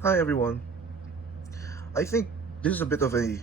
Hi everyone. I think this is a bit of a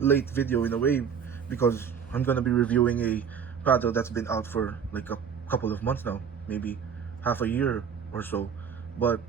late video in a way because I'm gonna be reviewing a paddle that's been out for like a couple of months now, maybe half a year or so. But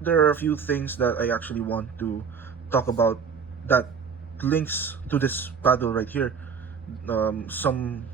there are a few things that I actually want to talk about that links to this paddle right here. Some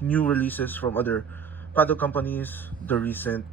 new releases from other paddle companies, the recent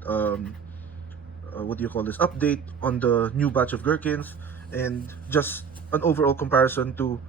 what do you call this update on the new batch of Gherkins, and just an overall comparison to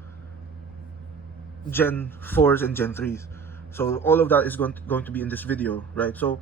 Gen 4s and Gen 3s. So all of that is going to be in this video, right? So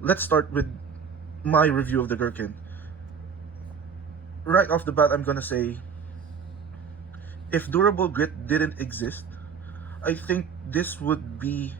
let's start with my review of the Gherkin. Right off the bat, I'm gonna say if durable grit didn't exist, I think this would be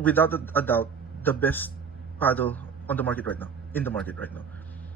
without a doubt the best paddle on the market right now. In the market right now,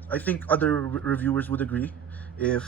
I think other reviewers would agree. If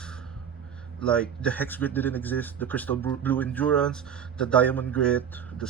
like the hex grit didn't exist, the crystal blue endurance, the diamond grit, the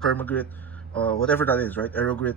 perma grit, whatever that is, right? Aero grit.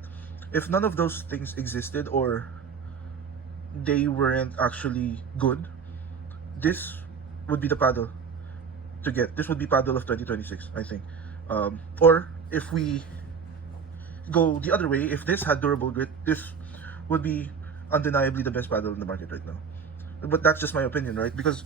If none of those things existed or they weren't actually good, this would be the paddle to get. This would be paddle of 2026, I think. Or if we go the other way, if this had durable grit, this would be undeniably the best paddle in the market right now. But that's just my opinion, right? Because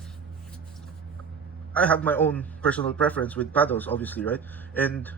I have my own personal preference with paddles, obviously, right? And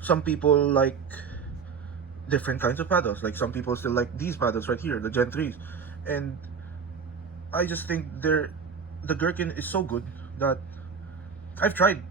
some people like different kinds of paddles. Like some people still like these paddles right here, the Gen 3s. And I just think the Gherkin is so good that I've tried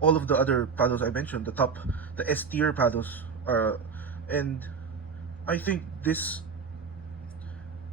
all of the other paddles I mentioned, the S tier paddles, and I think this,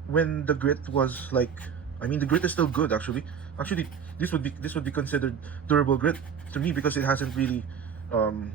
when the grit was like, I mean the grit is still good actually. Actually, this would be considered durable grit to me because it hasn't really um,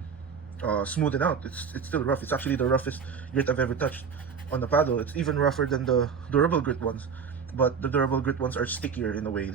smoothed out. It's still rough. It's actually the roughest grit I've ever touched on the paddle. It's even rougher than the durable grit ones, but the durable grit ones are stickier in a way.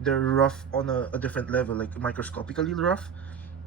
They're rough on a different level, like microscopically rough.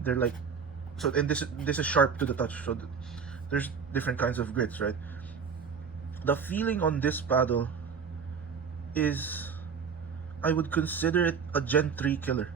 They're like so, and this is sharp to the touch. So there's different kinds of grits, right? The feeling on this paddle is, I would consider it a Gen 3 killer.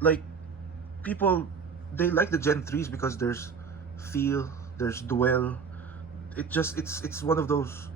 Like people, they like the Gen 3s because there's feel, there's dwell. It's one of those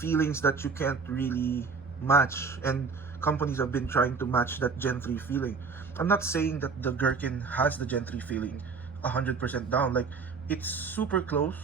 feelings that you can't really match, and companies have been trying to match that Gen 3 feeling. I'm not saying that the Gherkin has the Gen 3 feeling 100% down. Like it's super close,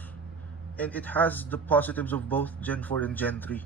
and it has the positives of both Gen 4 and Gen 3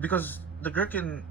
because the Gherkin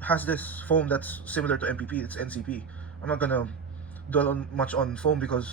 has this foam that's similar to MPP. It's NCP. I'm not gonna dwell on much on foam because,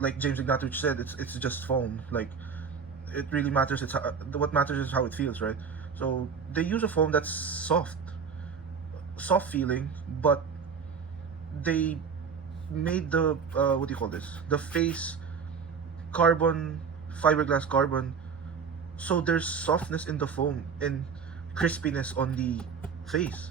like James Ignatowicz said, it's just foam. Like it really matters. What matters is how it feels, right? So they use a foam that's soft feeling, but they made the what do you call this? The face carbon, fiberglass carbon. So there's softness in the foam and crispiness on the face.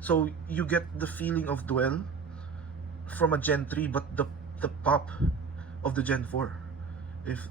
So you get the feeling of dwell from a Gen 3, but the pop of the Gen 4.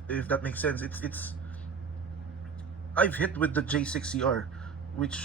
If that makes sense. It's I've hit with the J6CR, which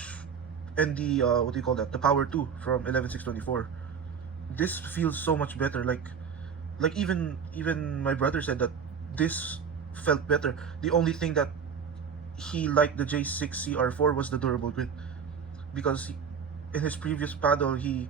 and the what do you call that? The Power 2 from 11624. This feels so much better. Like even my brother said that this felt better. The only thing that he liked the J6CR4 was the durable grit because in his previous paddle he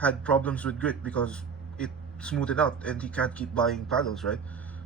had problems with grit because it smoothed out and he can't keep buying paddles, right?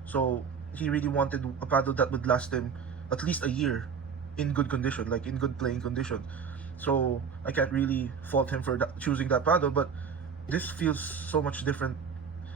So he really wanted a paddle that would last him at least a year in good condition, like in good playing condition. So I can't really fault him for choosing that paddle, but this feels so much different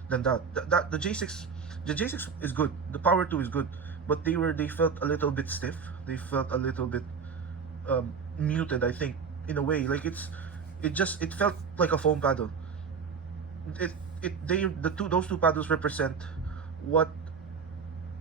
than that. The J6 is good. The Power 2 is good, but they felt a little bit stiff. They felt a little bit muted, I think, in a way. Like it felt like a foam paddle. Those two paddles represent what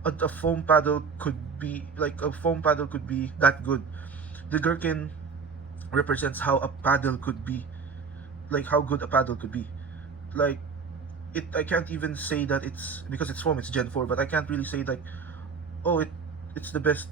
a foam paddle could be. Like a foam paddle could be that good. The Gherkin represents how a paddle could be, like how good a paddle could be. Like I can't even say that it's because it's foam, it's Gen 4, but I can't really say like, oh, it's the best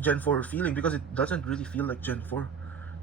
Gen 4 feeling, because it doesn't really feel like Gen 4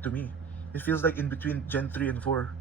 to me. It feels like in between Gen 3 and 4,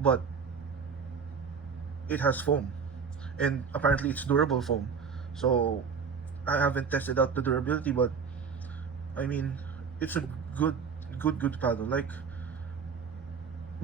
but it has foam, and apparently it's durable foam. So I haven't tested out the durability, but I mean, it's a good, good paddle. Like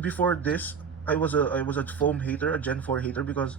before this, I was a foam hater, a Gen 4 hater, because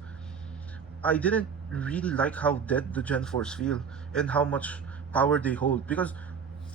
I didn't really like how dead the Gen 4s feel and how much power they hold. Because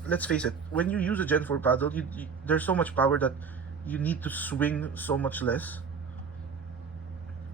let's face it, when you use a Gen 4 paddle, there's so much power that you need to swing so much less,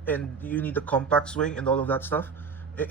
and you need a compact swing and all of that stuff.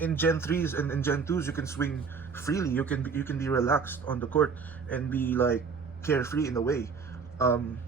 In Gen 3s and in Gen 2s, you can swing freely. You can be relaxed on the court and be like carefree in a way. Um,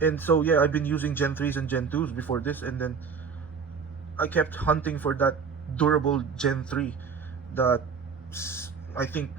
and so yeah, I've been using Gen 3s and Gen 2s before this, and then I kept hunting for that durable Gen 3 that I think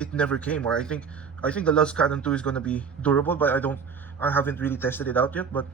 it never came. Or I think the Luz Cannon 2 is gonna be durable, but I haven't really tested it out yet. But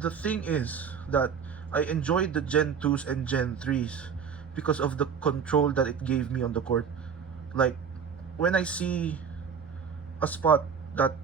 the thing is that I enjoyed the Gen 2s and Gen 3s because of the control that it gave me on the court. Like when I see a spot that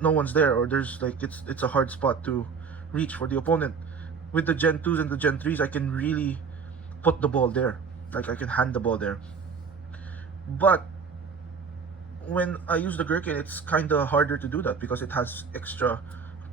no one's there, or there's like it's a hard spot to reach for the opponent, with the Gen 2s and the Gen 3s, I can really put the ball there. Like I can hand the ball there. But when I use the Gherkin, it's kind of harder to do that because it has extra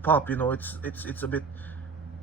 pop. It's a bit,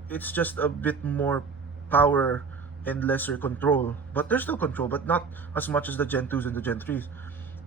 it's just a bit more power and lesser control. But there's still control, but not as much as the Gen 2s and the Gen 3s.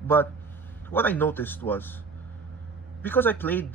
But what I noticed was, because I played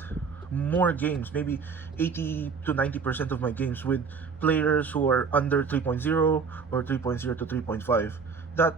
more games, maybe 80 to 90% of my games with players who are under 3.0 or 3.0 to 3.5, that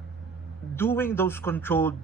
doing those controlled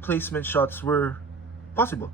placement shots were possible.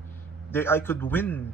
I could win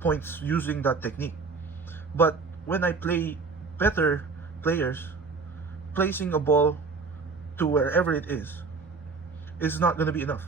points using that technique. But when I play better players, placing a ball to wherever it is not gonna be enough.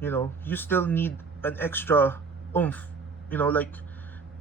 You still need an extra oomph. Like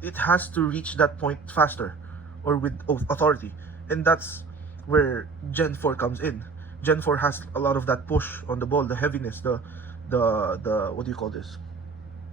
it has to reach that point faster or with authority, and that's where Gen 4 comes in. Gen 4 has a lot of that push on the ball, the heaviness, the what do you call this?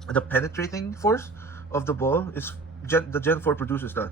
The penetrating force of the ball is the Gen 4 produces that,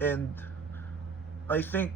and I think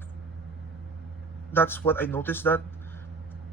that's what I noticed, that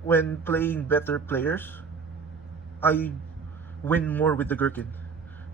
when playing better players, I win more with the Gherkin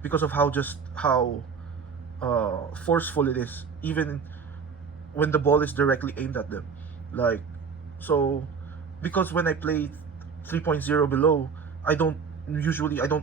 because of how forceful it is, even when the ball is directly aimed at them. Like, so because when I play 3.0 below, I don't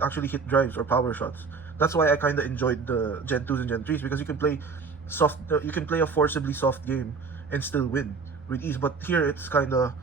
actually hit drives or power shots. That's why I kind of enjoyed the Gen 2s and Gen 3s, because you can play a forcibly soft game and still win with ease. But here it's kind of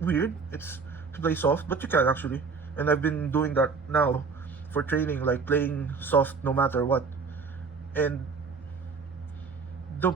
weird. It's to play soft, but you can actually. And I've been doing that now for training, like playing soft no matter what. And the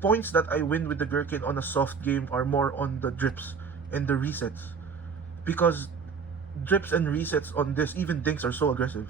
points that I win with the Gherkin on a soft game are more on the drips and the resets, because drips and resets on this, even dinks, are so aggressive.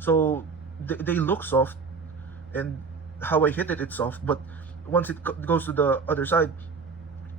So they look soft, and how I hit it's soft, but once it goes to the other side,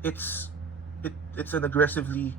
it's it's an aggressively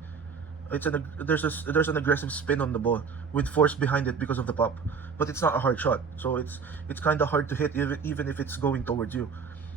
there's an aggressive spin on the ball with force behind it because of the pop, but it's not a hard shot, so it's kind of hard to hit, even if it's going towards you.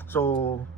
So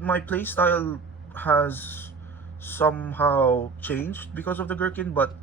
my play style has somehow changed because of the Gherkin, but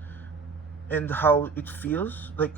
and how it feels, like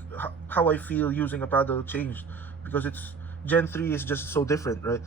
how I feel using a paddle changed, because it's Gen 3 is just so different, right?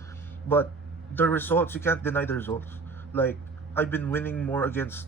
But the results, you can't deny the results. Like, I've been winning more against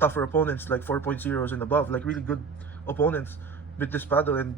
tougher opponents, like 4.0s and above, like really good opponents with this paddle. And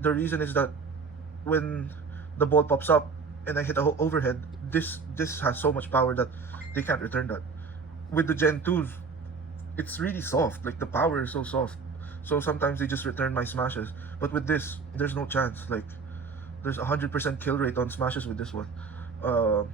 the reason is that when the ball pops up and I hit a overhead, this has so much power that they can't return that. With the Gen 2s, it's really soft, like the power is so soft, so sometimes they just return my smashes. But with this, there's no chance. Like, there's 100% kill rate on smashes with this one, uh,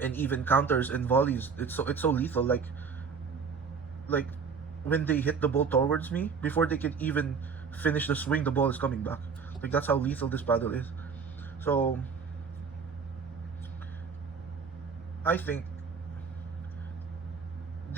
and even counters and volleys. It's so lethal. Like when they hit the ball towards me, before they can even finish the swing, the ball is coming back. Like, that's how lethal this paddle is. So I think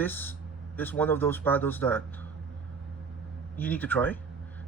this is one of those paddles that you need to try,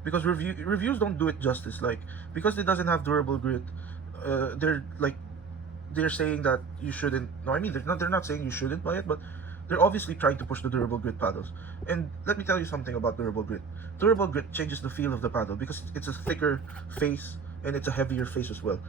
because reviews don't do it justice. Like, because it doesn't have durable grit, they're like, they're saying that you shouldn't. No, I mean, they're not saying you shouldn't buy it, but they're obviously trying to push the durable grit paddles. And let me tell you something about durable grit. Durable grit changes the feel of the paddle because it's a thicker face and it's a heavier face as well.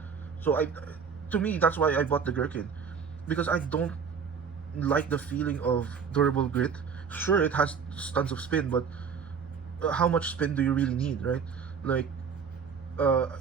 So to me, that's why I bought the Gherkin, because I don't like the feeling of durable grit. Sure, it has tons of spin, but how much spin do you really need, right? Like,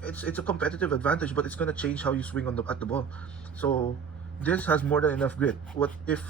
it's a competitive advantage, but it's gonna change how you swing on the at the ball. So this has more than enough grit. What if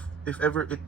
ever it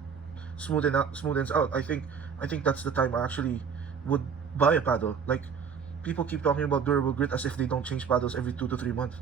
smoothens out? I think that's the time I actually would buy a paddle. Like, people keep talking about durable grit as if they don't change paddles every 2 to 3 months.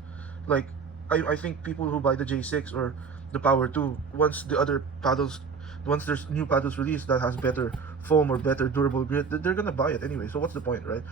Like, I think people who buy the J6 or the Power 2, once there's new paddles released that has better foam or better durable grit, they're gonna buy it anyway. So what's the point, right?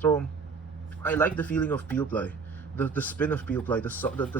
So I like the feeling of peel ply, the spin of peel ply, the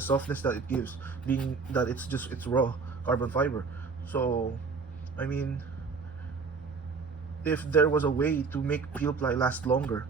softness that it gives, being that it's raw carbon fiber. So, I mean, if there was a way to make peel ply last longer,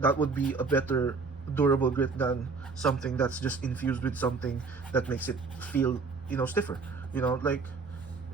that would be a better durable grit than something that's just infused with something that makes it feel, stiffer. Like,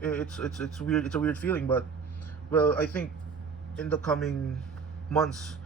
it's weird. It's a weird feeling, but, well, I think in the coming months,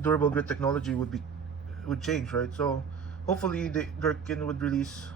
durable grit technology would change, right? So hopefully the Gherkin would release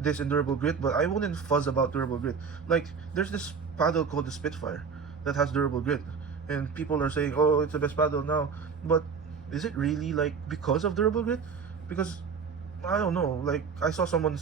this in durable grit, but I wouldn't fuzz about durable grit. Like, there's this paddle called the Spitfire that has durable grit, and people are saying, oh, it's the best paddle now. But is it really, like, because of durable grit? Because I don't know. Like, I saw someone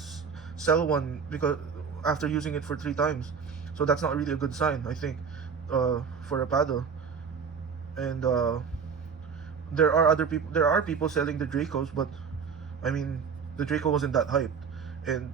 sell one because after using it for 3 times, so that's not really a good sign, I think, for a paddle. And there are people selling the Dracos, but I mean, the Draco wasn't that hyped, and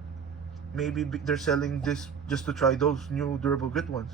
maybe they're selling this just to try those new durable grit ones.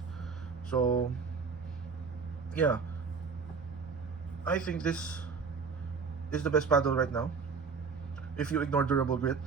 So yeah, I think this is the best paddle right now. If you ignore durable grit,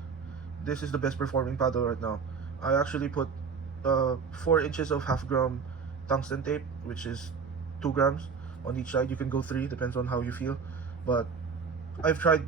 this is the best performing paddle right now. I actually put 4 inches of half-gram tungsten tape, which is 2 grams on each side. You can go 3, depends on how you feel. But I've tried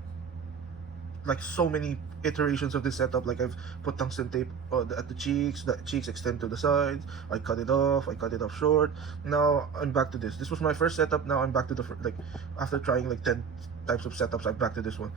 like so many iterations of this setup. Like, I've put tungsten tape at the cheeks extend to the sides, I cut it off short. Now I'm back to this was my first setup. Now I'm back to like, after trying like 10 types of setups, I'm back to this one,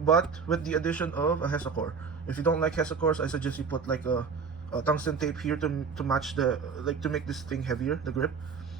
but with the addition of a Hexacore. If you don't like Hexacores, I suggest you put like a tungsten tape here to match to make this thing heavier, the grip.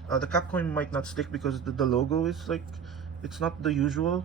The cap coin might not stick because the logo is like, it's not the usual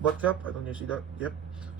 butt cap. I don't know, you see that? Yep.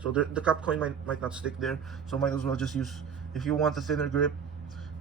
So the cap coin might not stick there, so might as well just use, if you want a thinner grip,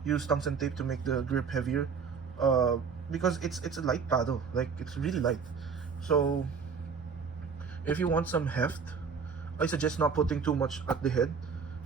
use tungsten tape to make the grip heavier, because it's a light paddle. Like, it's really light. So if you want some heft, I suggest not putting too much at the head,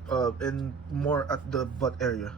and more at the butt area.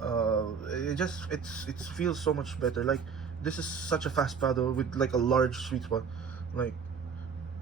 It feels so much better. Like, this is such a fast paddle with like a large sweet spot. Like,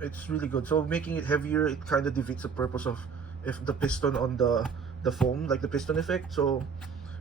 it's really good. So making it heavier, it kind of defeats the purpose of if the piston on the foam, like the piston effect. So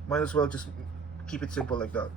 might as well just keep it simple like that.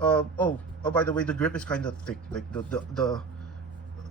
Oh, by the way, the grip is kind of thick. Like, the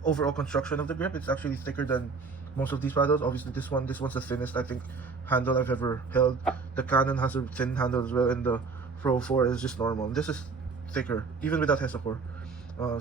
overall construction of the grip, it's actually thicker than most of these paddles. Obviously, this one's the thinnest, I think, handle I've ever held. The Canon has a thin handle as well, and the Pro 4 is just normal. This is thicker, even without Hexacore.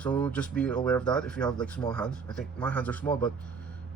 So just be aware of that if you have like small hands. I think my hands are small, but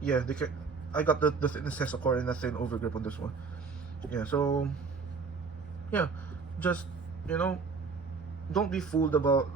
yeah, I got the thinnest Hexacore and a thin overgrip on this one. Yeah, so yeah, just, don't be fooled about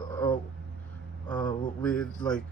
with like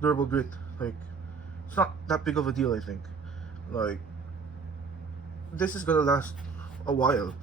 durable grit. Like, it's not that big of a deal, I think. Like, this is gonna last a while.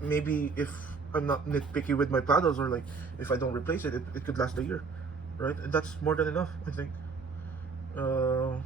Maybe if I'm not nitpicky with my paddles, or like if I don't replace it, it could last a year, right? And that's more than enough, I think. So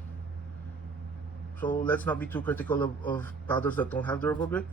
let's not be too critical of paddles that don't have durable grit,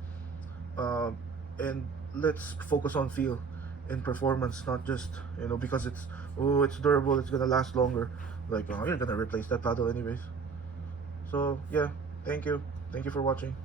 and let's focus on feel and performance, not just, because it's durable, it's gonna last longer. Like, you're gonna replace that paddle anyways. So yeah, thank you for watching.